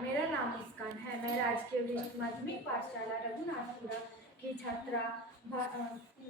मेरा नाम मुस्कान है। मैं राजकीय वरिष्ठ माध्यमिक पाठशाला रघुनाथपुरा की छात्रा।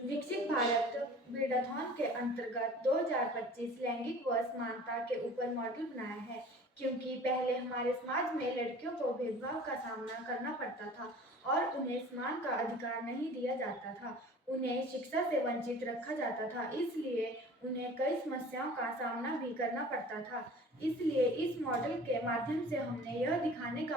विकसित भारत वीडाथॉन के अंतर्गत 2025 लैंगिक व समानता के ऊपर मॉडल बनाया है, क्योंकि पहले हमारे समाज में लड़कियों को भेदभाव का सामना करना पड़ता था और उन्हें समान का अधिकार नहीं दिया जाता था। उन्हें शिक्षा से वंचित रखा जाता था, इसलिए उन्हें कई समस्याओं का सामना भी करना पड़ता था। इसलिए इस मॉडल के माध्यम से हमने यह दिखाने का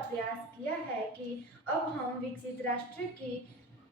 प्रयास किया है कि अब हम विकसित राष्ट्र की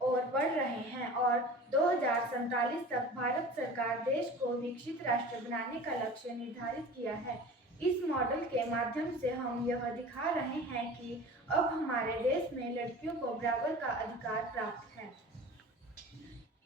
ओर बढ़ रहे हैं और 2047 तक भारत सरकार देश को विकसित राष्ट्र बनाने का लक्ष्य निर्धारित किया है। इस मॉडल के माध्यम से हम यह दिखा रहे हैं कि अब हमारे देश में लड़कियों को बराबर का अधिकार प्राप्त है।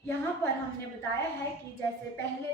यहाँ पर हमने बताया है कि जैसे पहले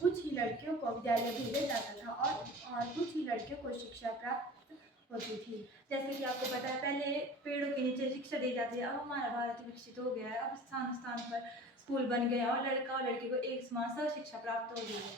कुछ ही लड़कियों को विद्यालय भेजा जाता था और कुछ ही लड़कियों को शिक्षा प्राप्त होती थी। जैसे कि आपको पता है, पहले पेड़ों के नीचे शिक्षा दी जाती है। अब हमारा भारत विकसित हो गया है, अब स्थान स्थान पर स्कूल बन गए और लड़का और लड़की को एक समान सब शिक्षा प्राप्त हो गई है।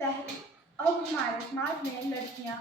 पहले अब हमारे समाज में लड़कियां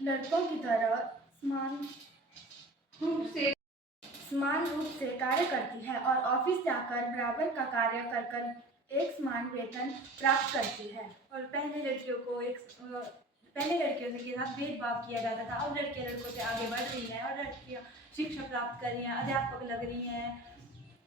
लड़कों की तरह समान रूप से कार्य करती है और ऑफिस जाकर बराबर का कार्य कर एक समान वेतन प्राप्त करती है। और पहले लड़कियों के साथ भेदभाव किया जाता था। अब लड़कियां लड़कों से आगे बढ़ रही हैं और लड़कियां शिक्षा प्राप्त कर रही हैं, अध्यापक लग रही हैं,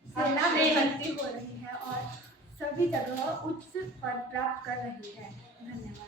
सेना में भर्ती हो रही है और सभी जगह उच्च पद प्राप्त कर रही है। धन्यवाद।